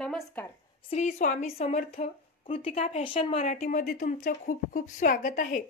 नमस्कार. श्री स्वामी समर्थ कृतिका फॅशन मराठीमध्ये तुमचं खूप खूप स्वागत आहे.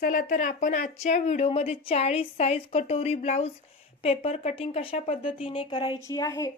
चला तर आपण आजच्या व्हिडिओमध्ये 40 साइज कटोरी ब्लाउज पेपर कटिंग कशा पद्धतीने करायची आहे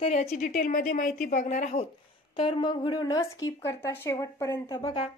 तर याची डिटेलमध्ये माहिती बघणार आहोत. तर मग व्हिडिओ न स्किप करता शेवटपर्यंत बघा.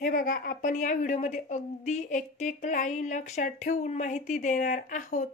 हे बघा, आपण या व्हिडिओमध्ये अगदी एक एक लाईन लक्षात ठेवून माहिती देणार आहोत.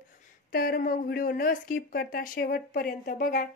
तर मग व्हिडिओ न स्किप करता शेवटपर्यंत बघा.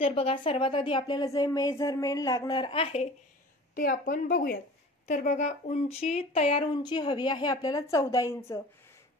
तर बघा, सर्वात आधी आपल्याला जे मेजरमेंट लागणार आहे ते आपण बघूयात. तर बघा, तयार उंची हवी आहे आपल्याला 14 इंच.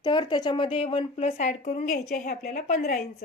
तर त्याच्यामध्ये 1+ ॲड करून घ्यायचे आहे आपल्याला 15 इंच.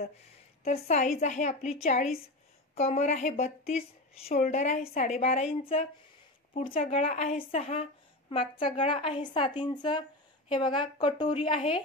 तर साईज आहे आपली 40, कमर आहे 32, शोल्डर आहे 12.5 इंच, पुढचा गळा आहे 6, मागचा गळा आहे 7 इंच. हे बघा, कटोरी आहे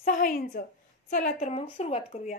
6 इंच. चला तर मग सुरुवात करूया.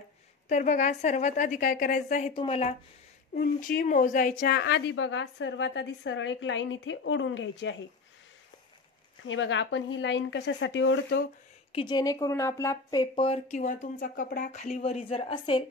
तर बघा, सर्वात आधी काय करायचं आहे तुम्हाला, उंची मोजायच्या आधी बघा सर्वात आधी सरळ एक लाईन इथे ओढून घ्यायची आहे. हे बघा, आपण ही लाईन कशासाठी ओढतो की जेणेकरून आपला पेपर किंवा तुमचा कपडा खाली वरी जर असेल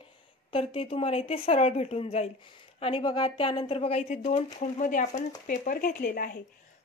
तर ते तुम्हाला इथे सरळ भेटून जाईल. आणि बघा, त्यानंतर बघा इथे 2 फोल्डमध्ये आपण पेपर घेतलेला आहे.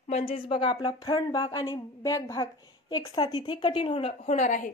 म्हणजेच बघा, आपला फ्रंट भाग आणि बॅक भाग एक साथ इथे कटिंग होणार आहे.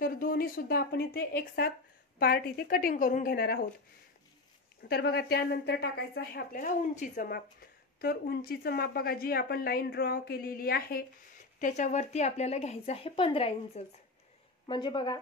तर दोन्ही सुद्धा आपण इथे एक साथ पार्ट इथे कटिंग करून घेणार आहोत. तर बघा, त्यानंतर टाकायचं आहे आपल्याला उंचीचं माप. तर उंचीचं माप बघा, जी आपण लाईन ड्रॉ केलेली आहे त्याच्यावरती आपल्याला घ्यायचं आहे 15 इंचच. म्हणजे बघा,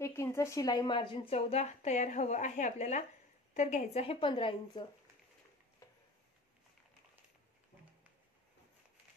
1 इंच शिलाई मार्जिन 14 तयार हवं आहे आपल्याला, तर घ्यायचं आहे 15 इंच.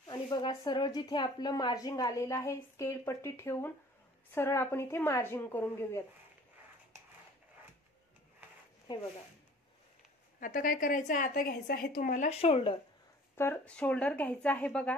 आणि बघा, सरळ जिथे आपलं मार्जिन आलेलं आहे स्केल पट्टी ठेवून सरळ आपण इथे मार्जिन करून घेऊयात. हे बघा, आता काय करायचं आहे, आता घ्यायचं आहे तुम्हाला शोल्डर. तर शोल्डर घ्यायचं आहे बघा,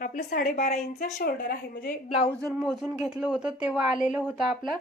आपलं 12.5 इंच शोल्डर आहे. म्हणजे ब्लाऊज मोजून घेतलं होतं तेव्हा आलेलं होतं आपलं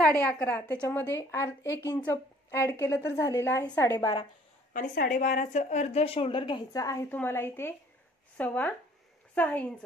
11.5. त्याच्यामध्ये 1 इंच ऍड केलं तर झालेलं आहे 12.5. आणि 12.5चं अर्ध शोल्डर घ्यायचं आहे तुम्हाला इथे 6.25 इंच.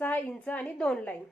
6 इंच आणि 2 लाईन.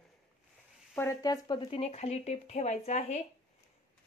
परत त्याच पद्धतीने खाली टेप ठेवायचा आहे.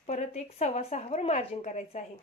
परत एक 6.25 वर मार्जिन करायचं आहे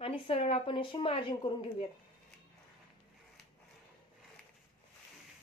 आणि सरळ आपण अशी मार्जिन करून घेऊयात.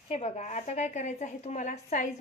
हे बघा, आता काय करायचं आहे तुम्हाला, साईज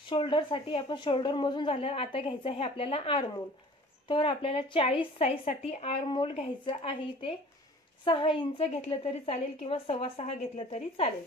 शोल्डर साठी आपण शोल्डर मोजून झालं. आता घ्यायचं आहे आपल्याला आर्महोल. तर आपल्याला 40 साईज साठी आर्महोल घ्यायचं आहे. ते 6 इंच घेतलं तरी चालेल किंवा 6.25 घेतलं तरी चालेल.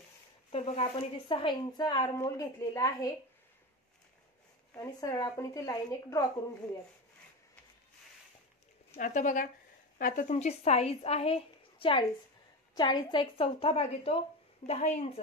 तर बघा, आपण इथे 6 इंच आर्महोल घेतलेला आहे आणि सरळ आपण इथे लाईन एक ड्रॉ करून घेऊया. आता बघा, आता तुमची साईज आहे 40. 40चा 1/4 भाग येतो 10 इंच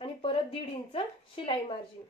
आणि परत 1.5 इंच शिलाई मार्जिन.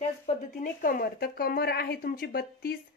त्याच पद्धतीने कमर, तर कमर आहे तुमची 32.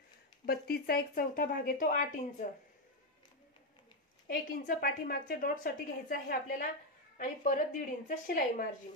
32चा 1/4 भाग येतो 8 इंच. 1 इंच पाठीमागच्या डॉट साठी घ्यायचं आहे आपल्याला आणि परत 1.5 इंच शिलाई मार्जिन.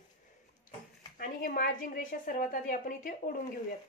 आणि हे मार्जिन रेषा सर्वात आधी आपण इथे ओढून घेऊयात.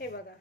हे बघा,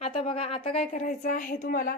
आता बघा, आता काय करायचं आहे तुम्हाला,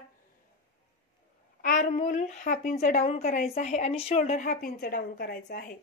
आर्महोल 1/2 इंच डाऊन करायचं आहे आणि शोल्डर 1/2 इंच डाऊन करायचं आहे.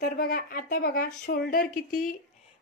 तर बघा, आता बघा शोल्डर किती,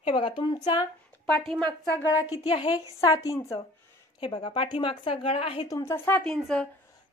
हे बघा तुमचा पाठीमागचा गळा किती आहे 7 इंच. हे बघा, पाठीमागचा गळा आहे तुमचा 7 इंच.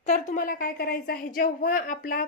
तर तुम्हाला काय करायचं आहे, जेव्हा आपला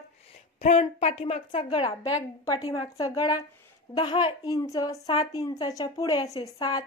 फ्रंट पाठीमागचा गळा, बॅक पाठीमागचा गळा 10 इंच 7 इंचाच्या पुढे असेल, 7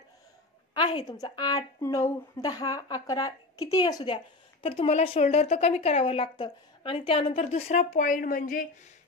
आहे तुमचा, 8 9 10 11 किती असू द्या, तर तुम्हाला शोल्डर तर कमी करावं लागतं. आणि त्यानंतर दुसरा पॉइंट म्हणजे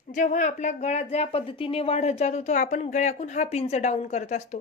जेव्हा आपला गळा ज्या पद्धतीने वाढत जातो तो आपण गळ्याकून 1/2 इंच डाऊन करत असतो.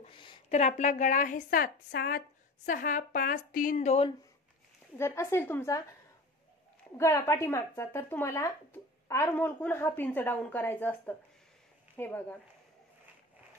तर आपला गळा आहे 7 7 6 5 3 2 जर असेल तुमचा गळा पाठीमागचा, तर तुम्हाला आर्महोलकून 1/2 इंच डाऊन करायचं असतं. हे बघा,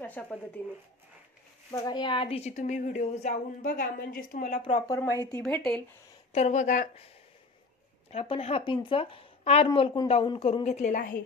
अशा पद्धतीने बघा, या आधीची तुम्ही व्हिडिओ जाऊन बघा, म्हणजेच तुम्हाला प्रॉपर माहिती भेटेल. तर बघा, आपण 1/2 इंच आर्महोलकून डाऊन करून घेतलेला आहे.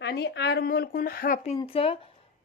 आणि आर्महोलकून 1/2 इंच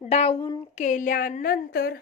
डाऊन केल्यानंतर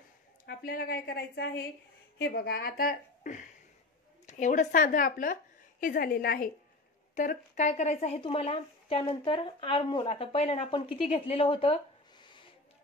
आपल्याला काय करायचं आहे, हे बघा, आता एवढं साधं आपलं हे झालेलं आहे. तर काय करायचं आहे तुम्हाला, त्यानंतर आर्महोल. आता पहिल्यांदा आपण किती घेतलेलं होतं,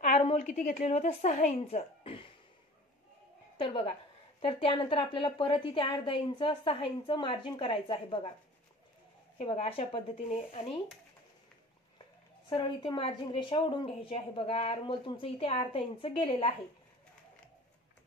आर्महोल किती घेतलेलं होतं, 6 इंच. तर बघा, तर त्यानंतर आपल्याला परत इथे अर्धा इंच 6 इंच मार्जिन करायचं आहे बघा. हे बघा अशा पद्धतीने, आणि सरळ इथे मार्जिन रेषा ओढून घ्यायची आहे बघा. आर्महोल तुमचं इथे अर्धा इंच गेलेलं आहे.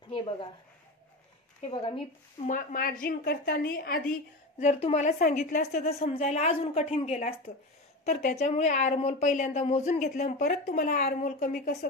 हे बघा, हे बघा, मी मार्जिन करताना आधी जर तुम्हाला सांगितलं असतं तर समजायला अजून कठीण गेलं असतं. तर त्याच्यामुळे आर्महोल पहिल्यांदा मोजून घेतलं, परत तुम्हाला आर्महोल कमी कसं,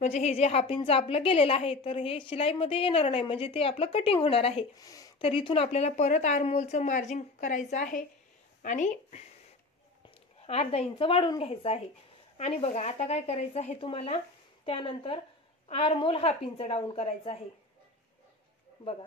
म्हणजे हे जे हाफ इंच आपलं गेलेलं आहे तर हे शिलाईमध्ये येणार नाही, म्हणजे ते आपलं कटिंग होणार आहे. तर इथून आपल्याला परत आर्महोलचं मार्जिन करायचं आहे आणि अर्धा इंच वाढवून घ्यायचं आहे. आणि बघा आता काय करायचं आहे तुम्हाला, त्यानंतर आर्महोल हाफ इंच डाऊन करायचं आहे बघा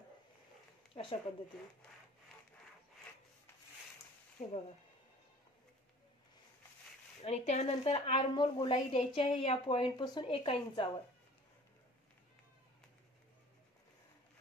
अशा पद्धतीने. हे बघा, आणि त्यानंतर आर्महोल गोलाई द्यायची आहे या पॉइंट पासून 1 इंचावर,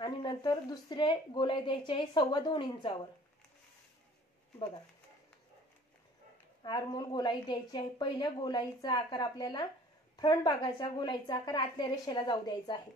आणि नंतर दुसरे गोलाई द्यायचे आहे 2.25 इंचावर बघा. आर्महोल गोलाई द्यायची आहे. पहिल्या गोलाईचा आकार आपल्याला फ्रंट भागाच्या गोलाईचा आकार आतल्या रेषेला जाऊ द्यायचा आहे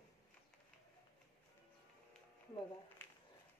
बघा,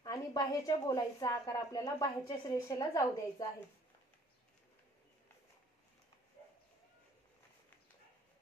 आणि बाहेरच्या गोलाईचा आकार आपल्याला बाहेरच्या रेषेला जाऊ द्यायचा आहे.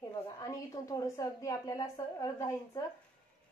हे बघा, आणि इथून थोडंसं अगदी आपल्याला अर्धा इंच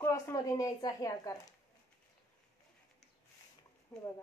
क्रॉस मध्ये न्यायचा आहे आकार. हे बघा,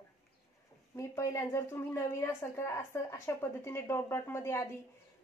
मी पहिल्यांदा, जर तुम्ही नवीन असाल तर असं अशा पद्धतीने डॉट डॉट मध्ये आधी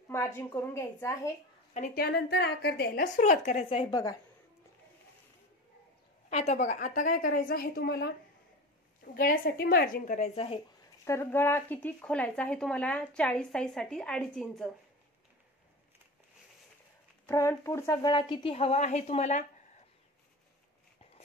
मार्जिन करून घ्यायचं आहे आणि त्यानंतर आकार द्यायला सुरुवात करायचं आहे बघा. आता बघा, आता काय करायचं आहे तुम्हाला, गळ्यासाठी मार्जिन करायचं आहे. तर गळा किती खोलायचा आहे तुम्हाला, 40 साईज साठी 2.5 इंच. फ्रंट पुढचा गळा किती हवा आहे तुम्हाला,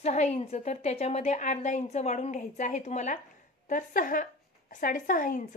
6 इंच. तर त्याच्यामध्ये अर्धा इंच वाढून घ्यायचा आहे तुम्हाला, तर 6.5 इंच.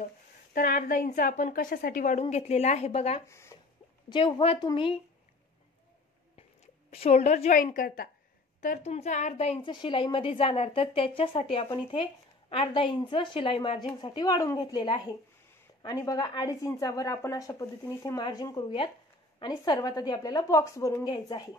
तर अर्धा इंच आपण कशासाठी वाढून घेतलेला आहे बघा, जेव्हा तुम्ही शोल्डर जॉईन करता तर तुमचा अर्धा इंच शिलाईमध्ये जाणार, तर त्याच्यासाठी आपण इथे अर्धा इंच शिलाई मार्जिन साठी वाढून घेतलेला आहे. आणि बघा 2.5 इंचावर आपण अशा पद्धतीने इथे मार्जिन करूयात, आणि सर्वात आधी आपल्याला बॉक्स भरून घ्यायचा आहे.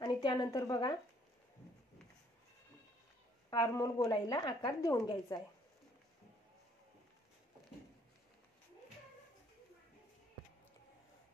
आणि त्यानंतर बघा आर्महोल गोलाईला आकार देऊन घ्यायचा आहे.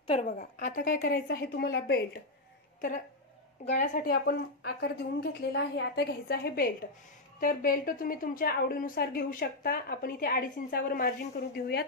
तर बघा आता काय करायचं आहे तुम्हाला, बेल्ट. तर गळ्यासाठी आपण आकार देऊन घेतलेला आहे, आता घ्यायचा आहे बेल्ट. तर बेल्ट तुम्ही तुमच्या आवडीनुसार घेऊ शकता. आपण इथे 2.5 इंचावर मार्जिन करून घेऊयात,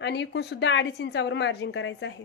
आणि एकूण सुद्धा 2.5 इंचावर मार्जिन करायचं आहे.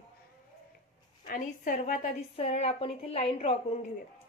आणि सर्वात आधी सरळ आपण इथे लाईन ड्रॉ करून घेऊयात.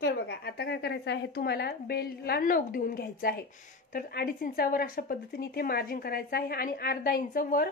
तर बघा आता काय करायचं आहे तुम्हाला, बेल्टला नोक देऊन घ्यायचं आहे. तर 2.5 इंचावर अशा पद्धतीने इथे मार्जिन करायचं आहे, आणि अर्धा इंच वर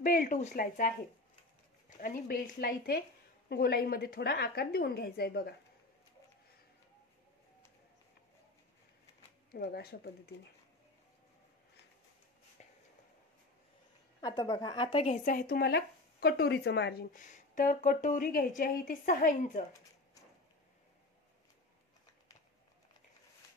बेल्ट उचलायचा आहे, आणि बेल्टला इथे गोलाईमध्ये थोडा आकार देऊन घ्यायचा आहे बघा. बघा अशा पद्धतीने. आता बघा, आता घ्यायचं आहे तुम्हाला कटोरीचं मार्जिन. तर कटोरी घ्यायची आहे इथे 6 इंच.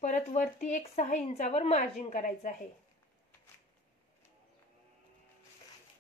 परत वरती एक 6 इंचावर मार्जिन करायचं आहे,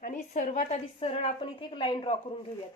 आणि सर्वात आधी सरळ आपण इथे एक लाईन ड्रॉ करून घेऊयात.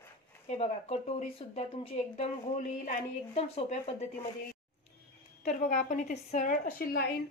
हे बघा, कटोरी सुद्धा तुमची एकदम गोल येईल आणि एकदम सोप्या पद्धतीमध्ये. तर बघा आपण इथे सरळ अशी लाईन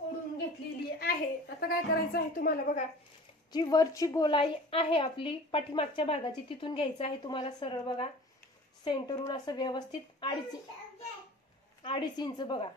ओढून घेतलेली आहे. आता काय करायचं आहे तुम्हाला बघा, जी वरची गोलाई आहे आपली पाठीमागच्या भागाची, तिथून घ्यायचं आहे तुम्हाला सरळ बघा, सेंटरहून असं व्यवस्थित 2.5 इंच बघा.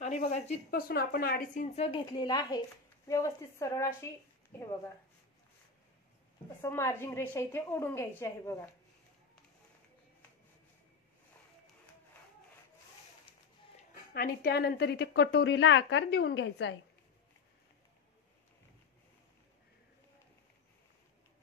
आणि बघा जिथपासून आपण 2.5 इंच घेतलेला आहे, व्यवस्थित सरळ अशी हे बघा असं मार्जिन रेषा इथे ओढून घ्यायची आहे बघा. आणि त्यानंतर इथे कटोरीला आकार देऊन घ्यायचा आहे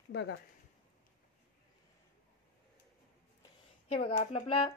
बघा. हे बघा आपला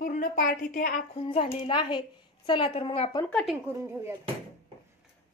पूर्ण पार्ट इथे आखून झालेला आहे. चला तर मग आपण कटिंग करून घेऊयात.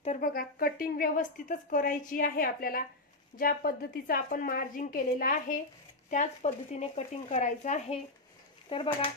तर बघा कटिंग व्यवस्थितच करायची आहे आपल्याला. ज्या पद्धतीचं आपण मार्जिन केलेलं आहे त्याच पद्धतीने कटिंग करायचं आहे। तर बघा,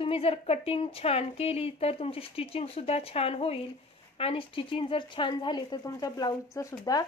तुम्ही जर कटिंग छान केली तर तुमची स्टिचिंग सुद्धा छान होईल आणि स्टिचिंग जर छान झाली तर तुमचा ब्लाऊजचा सुद्धा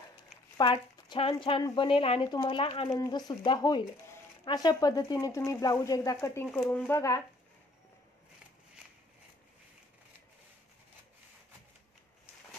पार्ट छान छान बनेल आणि तुम्हाला आनंद सुद्धा होईल। अशा पद्धतीने तुम्ही ब्लाऊज एकदा कटिंग करून बघा।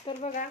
तर बघा,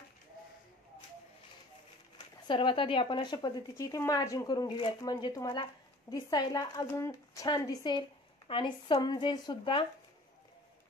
सर्वात आधी आपण अशा पद्धतीची इथे मार्जिन करून घेऊयात, म्हणजे तुम्हाला दिसायला अजून छान दिसेल आणि समजेल सुद्धा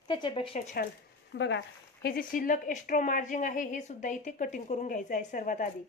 त्याच्यापेक्षा छान। बघा, हे जे शिल्लक एक्स्ट्रा मार्जिन आहे हे सुद्धा इथे कटिंग करून घ्यायचं आहे सर्वात आधी,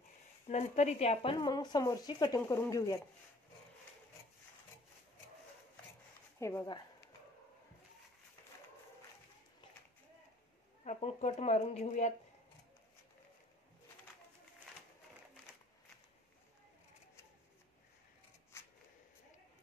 नंतर इथे आपण मग समोरची कटिंग करून घेऊयात। हे बघा, आपण कट मारून घेऊयात।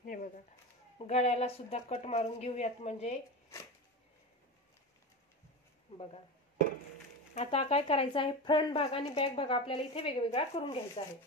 हे बघा, गळ्याला सुद्धा कट मारून घेऊयात, म्हणजे बघा आता काय करायचं आहे, फ्रंट भाग आणि बॅक भाग आपल्याला इथे वेगवेगळा करून घ्यायचा आहे।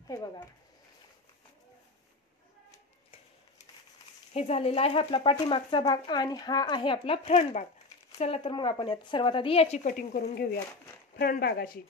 हे बघा, हे झालेला आहे आपला पाठीमागचा भाग आणि हा आहे आपला फ्रंट भाग। चला तर मग आपण यात सर्वात आधी याची कटिंग करून घेऊयात, फ्रंट भागाची।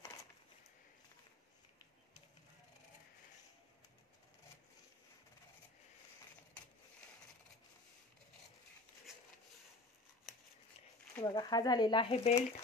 बघा, हा झालेला आहे बेल्ट।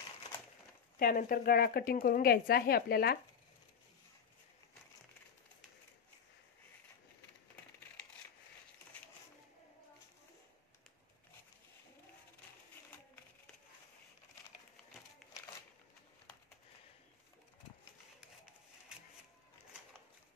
त्यानंतर गळा कटिंग करून घ्यायचा आहे आपल्याला।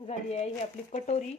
झाली आहे ही आपली कटोरी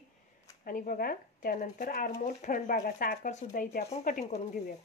आणि बघा, त्यानंतर आर्महोल फ्रंट भागाचा आकार सुद्धा इथे आपण कटिंग करून घेऊया।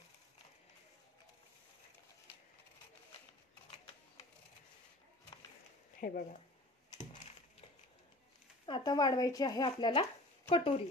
हे बघा, आता वाढवायची आहे आपल्याला कटोरी।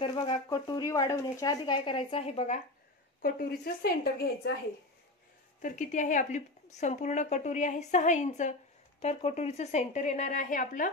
तर बघा, कटोरी वाढवण्याच्या आधी काय करायचं आहे, बघा कटोरीचं सेंटर घ्यायचं आहे। तर किती आहे आपली संपूर्ण कटोरी आहे 6 इंच, तर कटोरीचं सेंटर येणार आहे आपलं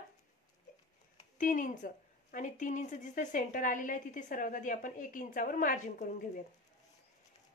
3 इंच आणि 3 इंच जिथे सेंटर आलेलं आहे तिथे सर्वात आधी आपण 1 इंचावर मार्जिन करून घेऊयात।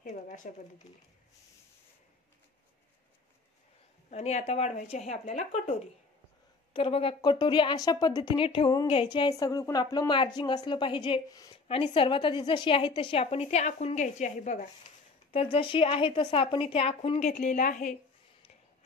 हे बघा, अशा पद्धतीने। आणि आता वाढवायची आहे आपल्याला कटोरी। तर बघा, कटोरी अशा पद्धतीने ठेवून घ्यायची आहे, सगळीकडून आपलं मार्जिन असलं पाहिजे आणि सर्वात आधी जशी आहे तशी आपण इथे आखून घ्यायची आहे। बघा, तर जशी आहे तसं आपण इथे आखून घेतलेलं आहे।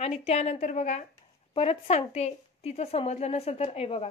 आणि त्यानंतर बघा, परत सांगते, तिचं समजलं नसेल तर हे बघा,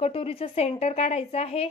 कटोरीचं सेंटर काढायचं आहे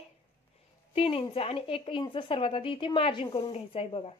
3 इंच आणि 1 इंच सर्वात आधी इथे मार्जिन करून घ्यायचं आहे। बघा,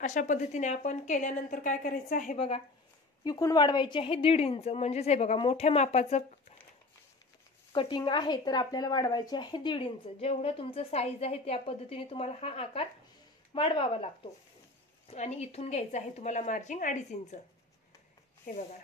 अशा पद्धतीने आपण केल्यानंतर काय करायचं आहे, बघा इकडून वाढवायचे आहे 1.5 इंच, म्हणजेच हे बघा मोठ्या मापाचं कटिंग आहे तर आपल्याला वाढवायचे आहे 1.5 इंच। जेवढं तुमचं साईज आहे त्या पद्धतीने तुम्हाला हा आकार वाढवावा लागतो आणि इथून घ्यायचं आहे तुम्हाला मार्जिन 2.5 इंच। हे बघा,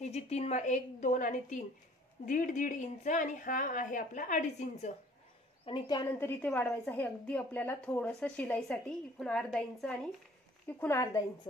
ही जी 1, 2 आणि 3 1.5 इंच आणि हा आहे आपला 2.5 इंच। आणि त्यानंतर इथे वाढवायचं आहे अगदी आपल्याला थोडंसं शिलाईसाठी इथून 1/2 इंच आणि इथून 1/2 इंच।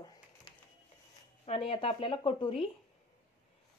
आणि आता आपल्याला कटोरी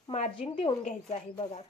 मार्जिन देऊन घ्यायचं आहे। बघा,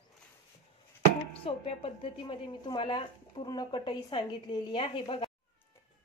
खूप सोप्या पद्धतीमध्ये मी तुम्हाला पूर्ण कटोरी सांगितलेली आहे। बघा,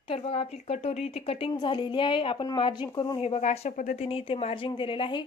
तर बघा आपली कटोरी इथे कटिंग झालेली आहे। आपण मार्जिन करून हे बघा अशा पद्धतीने इथे मार्जिन दिलेलं आहे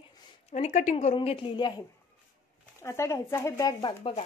आणि कटिंग करून घेतलेली आहे। आता घ्यायचा आहे बॅक भाग। बघा,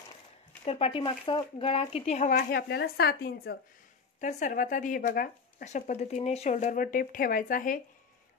तर पाठीमागचा गळा किती हवा आहे आपल्याला 7 इंच। तर सर्वात आधी हे बघा अशा पद्धतीने शोल्डरवर टेप ठेवायचा आहे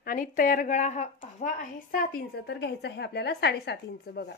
आणि तयार गळा हवा आहे 7 इंच, तर घ्यायचा आहे आपल्याला 7.5 इंच। बघा,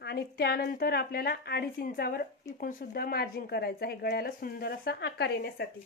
आणि त्यानंतर आपल्याला 2.5 इंचावर इकडून सुद्धा मार्जिन करायचं आहे गळ्याला सुंदर असा आकार येण्यासाठी।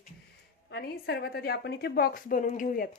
आणि सर्वात आधी आपण इथे बॉक्स बनवून घेऊयात।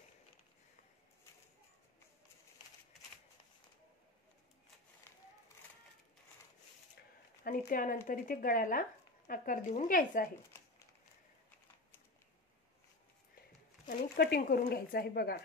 आणि त्यानंतर इथे गळ्याला आकार देऊन घ्यायचा आहे आणि कटिंग करून घ्यायचं आहे। बघा,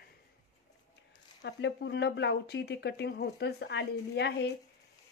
आपल्या पूर्ण ब्लाऊजची इथे कटिंग होतच आलेली आहे।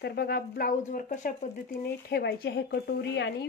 तर बघा, ब्लाऊजवर कशा पद्धतीने ठेवायची आहे कटोरी आणि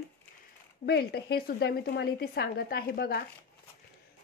बेल्ट हे सुद्धा मी तुम्हाला इथे सांगत आहे। बघा,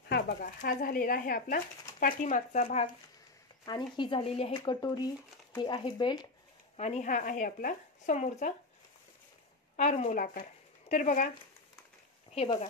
हा बघा, हा झालेला आहे आपला पाठीमागचा भाग। आणि ही झालेली आहे कटोरी, ही आहे बेल्ट आणि हा आहे आपला समोरचा आर्मोल आकार। तर बघा, हे बघा,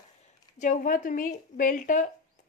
जेव्हा तुम्ही बेल्ट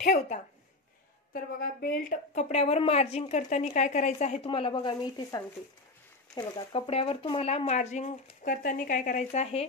ठेवता तर बघा, बेल्ट कपड्यावर मार्जिंग करताना काय करायचं आहे तुम्हाला बघा, मी इथे सांगते। हे बघा, कपड्यावर तुम्हाला मार्जिंग करताना काय करायचं आहे,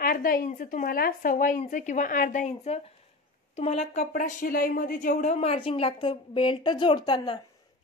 अर्धा इंच तुम्हाला, 1.25 इंच किंवा अर्धा इंच तुम्हाला कपडा शिलाईमध्ये जेवढं मार्जिंग लागतं बेल्ट जोडताना,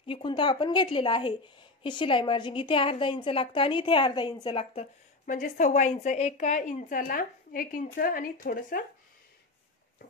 इकून तर आपण घेतलेलं आहे हे शिलाई मार्जिंग, इथे अर्धा इंच लागतं आणि इथे अर्धा इंच लागतं, म्हणजे 1.25 इंच। एका इंचाला 1 इंच आणि थोडंसं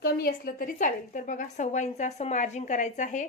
कमी असलं तरी चालेल। तर बघा, 1.25 इंच असं मार्जिंग करायचं आहे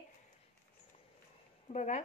बघा,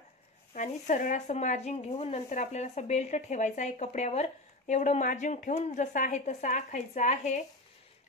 आणि सरळ असं मार्जिंग घेऊन नंतर आपल्याला असं बेल्ट ठेवायचा आहे कपड्यावर। एवढं मार्जिंग ठेवून जसं आहे तसं आखायचं आहे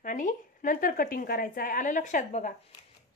आणि नंतर कटिंग करायचं आहे। आलं लक्षात बघा?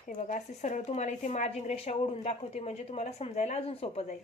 हे बघा, असे सरळ तुम्हाला इथे मार्जिंग रेषा ओढून दाखवते, म्हणजे तुम्हाला समजायला अजून सोपं जाईल।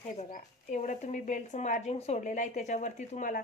हे बघा, एवढं तुम्ही बेल्टचं मार्जिंग सोडलेलं आहे, त्याच्यावरती तुम्हाला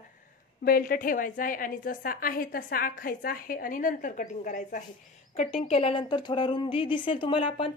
बेल्ट ठेवायचा आहे आणि जसा आहे तसा आखायचा आहे आणि नंतर कटिंग करायचं आहे। कटिंग केल्यानंतर थोडा रुंदी दिसेल तुम्हाला, पण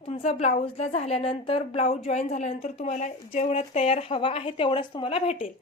तुमचा ब्लाऊजला झाल्यानंतर, ब्लाऊज जॉईन झाल्यानंतर तुम्हाला जेवढा तयार हवा आहे तेवढाच तुम्हाला भेटेल।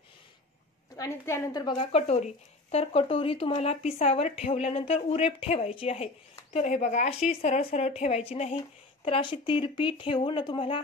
आणि त्यानंतर बघा कटोरी, तर कटोरी तुम्हाला पिसावर ठेवल्यानंतर उरेप ठेवायची आहे। तर हे बघा, अशी सरळ सरळ ठेवायची नाही, तर अशी तिरपी ठेवून तुम्हाला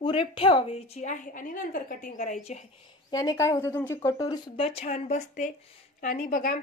उरेप ठेवायची आहे आणि नंतर कटिंग करायची आहे। याने काय होतं, तुमची कटोरी सुद्धा छान बसते आणि बघा,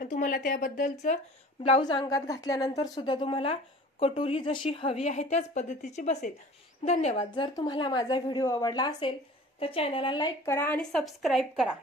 तुम्हाला त्याबद्दलचं ब्लाऊज अंगात घातल्यानंतर सुद्धा तुम्हाला कटोरी जशी हवी आहे त्याच पद्धतीची बसेल। धन्यवाद। जर तुम्हाला माझा व्हिडिओ आवडला असेल तर चॅनलला लाईक करा आणि सबस्क्राईब करा।